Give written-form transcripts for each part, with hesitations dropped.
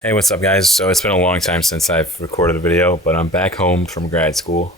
Hey, what's up, guys? So it's been a long time since I've recorded a video, but I'm back home from grad school.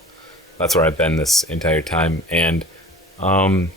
That's where I've been this entire time, and um,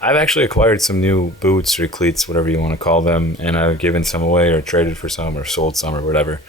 I've actually acquired some new boots or cleats, whatever you want to call them, and I've given some away or traded for some or sold some or whatever.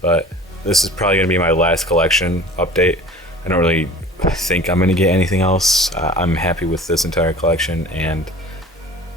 But this is probably gonna be my last collection update. I don't really think I'm gonna get anything else. I'm happy with this entire collection, and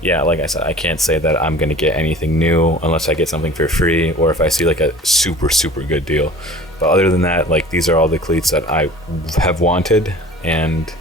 yeah, like I said, I can't say that I'm gonna get anything new unless I get something for free or if I see like a super good deal. But other than that, like, these are all the cleats that I have wanted and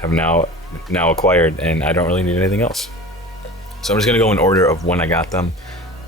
have now acquired, and I don't really need anything else. So I'm just gonna go in order of when I got them,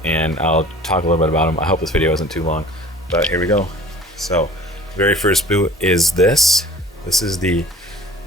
and I'll talk a little bit about them. I hope this video isn't too long, but here we go. So very first boot is this. This is the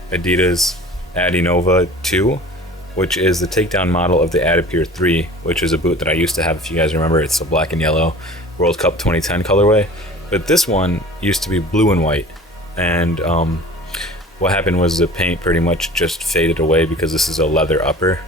Adidas Adinova 2, which is the takedown model of the Adipure 3, which is a boot that I used to have. If you guys remember, it's a black and yellow World Cup 2010 colorway. But this one used to be blue and white, and what happened was the paint pretty much just faded away because this is a leather upper,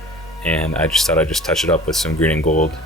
and I just thought I'd just touch it up with some green and gold,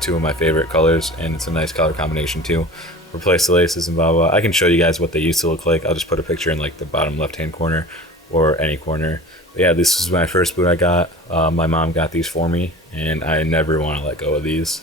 two of my favorite colors, and it's a nice color combination too. Replace the laces and blah blah. I can show you guys what they used to look like. I'll just put a picture in like the bottom left hand corner or any corner. But yeah, this was my first boot I got. My mom got these for me, and I never want to let go of these.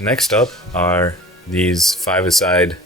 Next up are these five-a-side.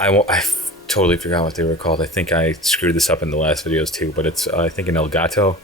I totally forgot what they were called. I think I screwed this up in the last videos too, but it's I think an Elgato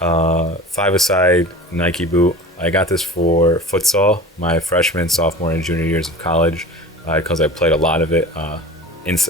five-a-side Nike boot. I got this for futsal, my freshman, sophomore, and junior years of college, because I played a lot of it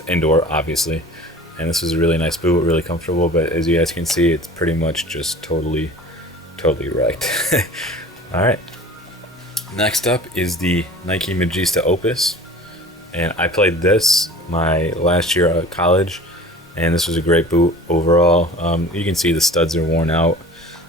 indoor, obviously. And this was a really nice boot, really comfortable, but as you guys can see, it's pretty much just totally wrecked. Alright. Next up is the Nike Magista Opus. And I played this my last year at college, and this was a great boot overall. You can see the studs are worn out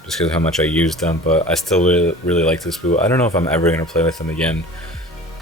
just because of how much I used them, but I still really like this boot. I don't know if I'm ever going to play with them again.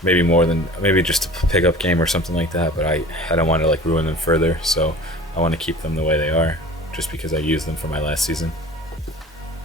Maybe just to pick up game or something like that, but I don't want to like ruin them further, so I want to keep them the way they are just because I used them for my last season.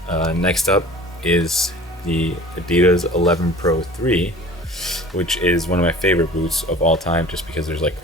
Next up is the Adidas 11 Pro 3, which is one of my favorite boots of all time just because there's like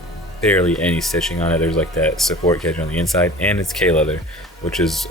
barely any stitching on it. There's like that support catch on the inside, and it's K-leather, which is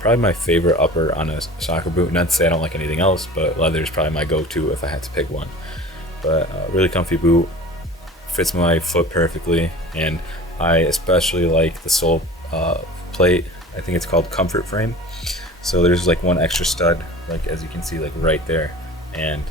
probably my favorite upper on a soccer boot. Not to say I don't like anything else, but leather is probably my go-to if I had to pick one. But really comfy boot, fits my foot perfectly, and I especially like the sole plate. I think it's called comfort frame. So there's like one extra stud, like as you can see, like right there, and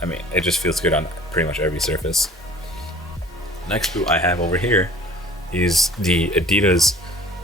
I mean, it just feels good on pretty much every surface. Next boot I have over here is the Adidas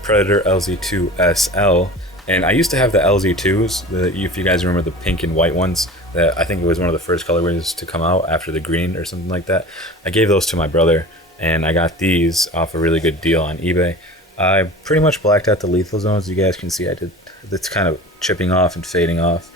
Predator LZ SL. And I used to have the LZ2s, if you guys remember the pink and white ones, that I think it was one of the first colorways to come out after the green or something like that. I gave those to my brother, and I got these off a really good deal on eBay. I pretty much blacked out the lethal zones. You guys can see I did. It's kind of chipping off and fading off,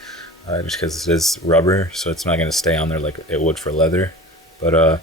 just because it is rubber, so it's not going to stay on there like it would for leather. But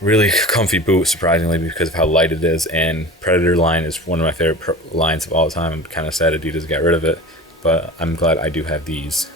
really comfy boot, surprisingly, because of how light it is, and Predator line is one of my favorite lines of all time. I'm kind of sad Adidas got rid of it, but I'm glad I do have these.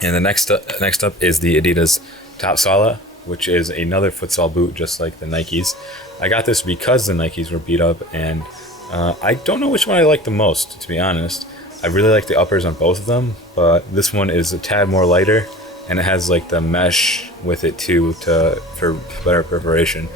And the next up is the Adidas Top Sala, which is another futsal boot just like the Nikes. I got this because the Nikes were beat up, and I don't know which one I like the most, to be honest. I really like the uppers on both of them, but this one is a tad more lighter, and it has like the mesh with it too for better perforation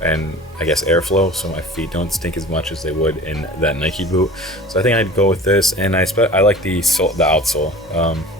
and I guess airflow, so my feet don't stink as much as they would in that Nike boot. So I think I'd go with this, and I like the outsole.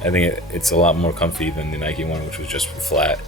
I think it's a lot more comfy than the Nike one, which was just flat.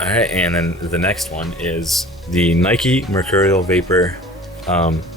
Alright, and then the next one is the Nike Mercurial Vapor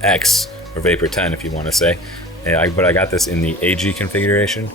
X, or Vapor 10 if you want to say. But I got this in the AG configuration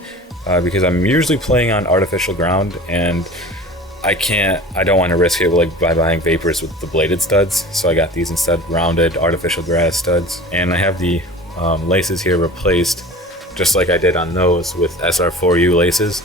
because I'm usually playing on artificial ground, and I don't want to risk it by buying Vapors with the bladed studs, so I got these instead, rounded artificial grass studs. And I have the laces here replaced, just like I did on those, with SR4U laces,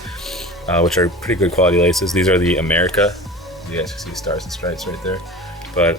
which are pretty good quality laces. These are the America. You guys can see stars and stripes right there, but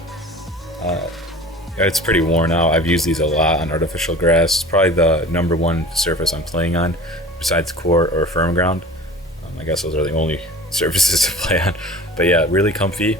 it's pretty worn out. I've used these a lot on artificial grass. It's probably the #1 surface I'm playing on, besides court or firm ground. I guess those are the only surfaces to play on. But yeah, really comfy,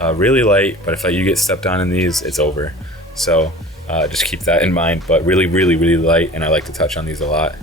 really light, but if you get stepped on in these, it's over. So just keep that in mind, but really, really, really light, and I like to touch on these a lot.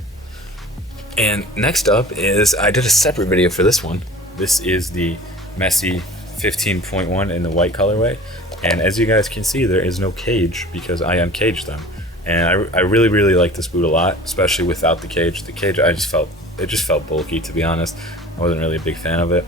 And next up is, I did a separate video for this one. This is the Messy 15.1 in the white colorway. And as you guys can see, there is no cage because I uncaged them. And I really, really like this boot a lot, especially without the cage. The cage, it just felt bulky, to be honest. I wasn't really a big fan of it.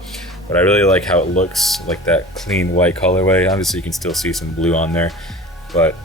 But I really like how it looks, like that clean white colorway. Obviously, you can still see some blue on there. But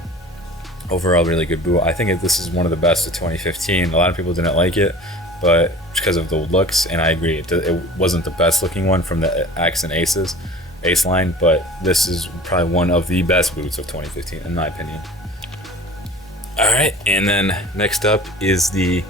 overall, really good boot. I think this is one of the best of 2015. A lot of people didn't like it, but because of the looks, and I agree, it wasn't the best looking one from the Axe and Ace line, but this is probably one of the best boots of 2015 in my opinion. Alright, and then next up is the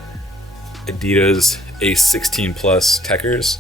Adidas A16 Plus Techers,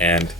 and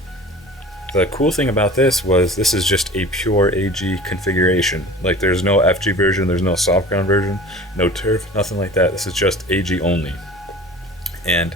the cool thing about this was this is just a pure AG configuration. Like, there's no FG version, there's no soft ground version, no turf, nothing like that. This is just AG only. And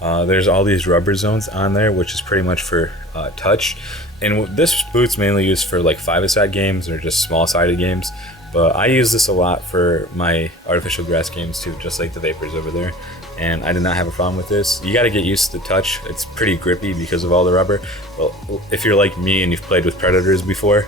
there's all these rubber zones on there, which is pretty much for touch. And this boot's mainly used for like 5-a-side games or just small-sided games. But I use this a lot for my artificial grass games too, just like the Vapors over there. And I did not have a problem with this. You got to get used to the touch. It's pretty grippy because of all the rubber. Well, if you're like me and you've played with Predators before,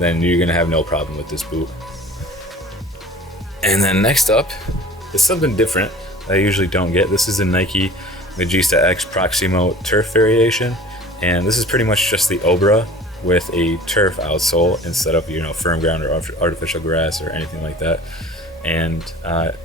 then you're going to have no problem with this boot. And then next up is something different that I usually don't get. This is a Nike Magista X Proximo turf variation, and this is pretty much just the Obra with a turf outsole instead of, you know, firm ground or artificial grass or anything like that. And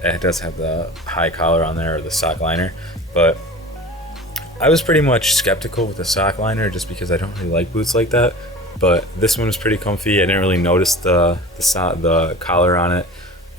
it does have the high collar on there, or the sock liner, but I was pretty much skeptical with the sock liner just because I don't really like boots like that. But this one was pretty comfy. I didn't really notice the collar on it,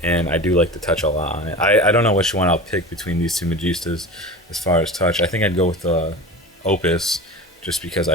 and I do like to touch a lot on it. I don't know which one I'll pick between these two Magistas as far as touch. I think I'd go with the Opus just because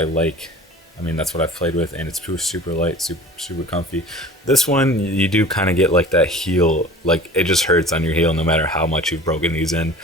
I mean, that's what I've played with, and it's super light, super comfy. This one, you do kind of get like that heel, like it just hurts on your heel no matter how much you've broken these in.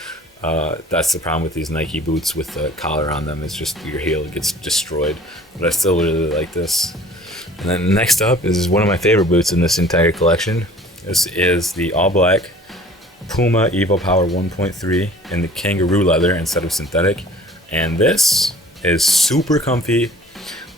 That's the problem with these Nike boots with the collar on them. It's just your heel gets destroyed. But I still really like this. And then next up is one of my favorite boots in this entire collection. This is the all black Puma Evopower 1.3 in the kangaroo leather instead of synthetic. And this is super comfy.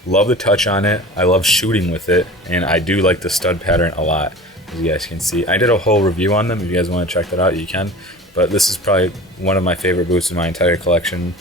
Love the touch on it. I love shooting with it, and I do like the stud pattern a lot, as you guys can see. I did a whole review on them. If you guys want to check that out, you can. But this is probably one of my favorite boots in my entire collection,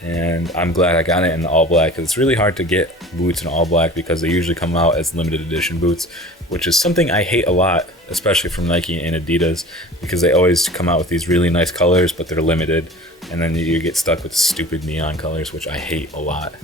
and I'm glad I got it in the all black, because it's really hard to get boots in all black because they usually come out as limited edition boots, which is something I hate a lot, especially from Nike and Adidas, because they always come out with these really nice colors, but they're limited, and then you get stuck with stupid neon colors, which I hate a lot.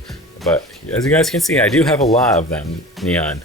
But as you guys can see, I do have a lot of them. Neon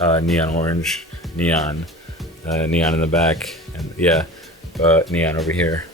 orange, neon in the back, and yeah, neon over here.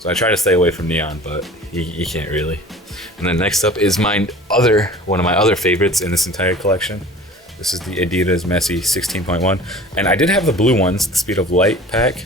So I try to stay away from neon, but you can't really. And then next up is one of my other favorites in this entire collection. This is the Adidas Messy 16.1, and I did have the blue ones, the Speed of Light pack,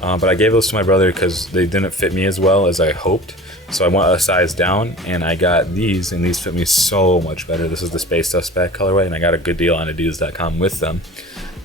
but I gave those to my brother because they didn't fit me as well as I hoped. So I went a size down, and I got these, and these fit me so much better. This is the Space Dust Spec colorway, and I got a good deal on Adidas.com with them.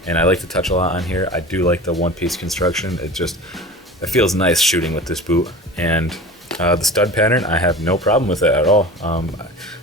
And I like to touch a lot on here. I do like the one-piece construction. It feels nice shooting with this boot. And the stud pattern, I have no problem with it at all. I'm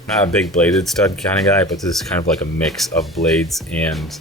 not a big bladed stud kind of guy, but this is kind of like a mix of blades and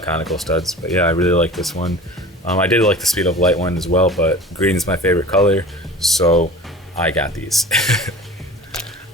conical studs. But yeah, I really like this one. I did like the Speed of Light one as well, but green is my favorite color, so I got these.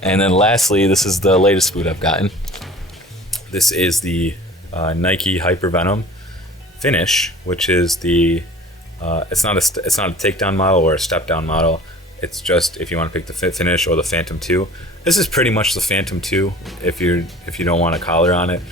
And then lastly, this is the latest boot I've gotten. This is the Nike Hypervenom Finish, which is the it's not a takedown model or a step down model. It's just if you want to pick the Finish or the Phantom 2. This is pretty much the Phantom 2 if you don't want a collar on it.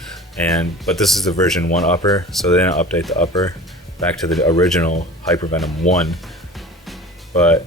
But this is the version 1 upper, so they didn't update the upper back to the original Hypervenom 1. But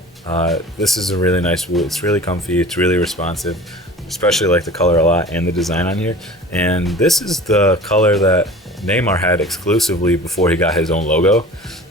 this is a really nice boot. It's really comfy. It's really responsive. Especially like the color a lot and the design on here. And this is the color that Neymar had exclusively before he got his own logo.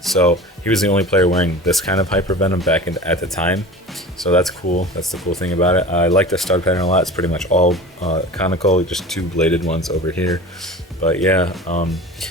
So he was the only player wearing this kind of Hypervenom back at the time. So that's cool. That's the cool thing about it. I like the stud pattern a lot. It's pretty much all conical, just 2 bladed ones over here. But yeah,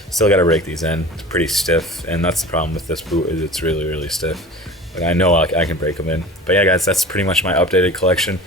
still got to rake these in. It's pretty stiff, and that's the problem with this boot, is it's really, really stiff. But I know I can break them in. But yeah, guys, that's pretty much my updated collection.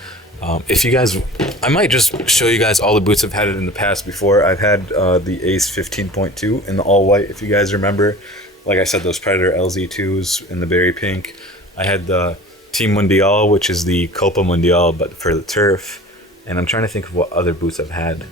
If you guys, I might just show you guys all the boots I've had in the past before. I've had the Ace 15.2 in the all white, if you guys remember. Like I said, those Predator LZ2s in the berry pink. I had the Team Mundial, which is the Copa Mundial, but for the turf. And I'm trying to think of what other boots I've had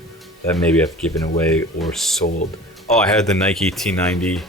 that maybe I've given away or sold. Oh, I had the Nike T90,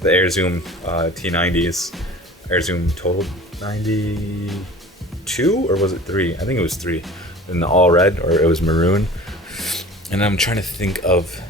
the Air Zoom T90s. Air Zoom Total 92, or was it 3? I think it was 3. In the all red, or it was maroon. And I'm trying to think of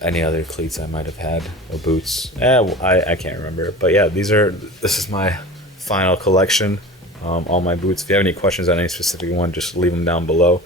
any other cleats I might have had, or boots. I can't remember. But yeah, this is my final collection. All my boots. If you have any questions on any specific one, just leave them down below.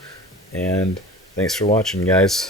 And thanks for watching, guys.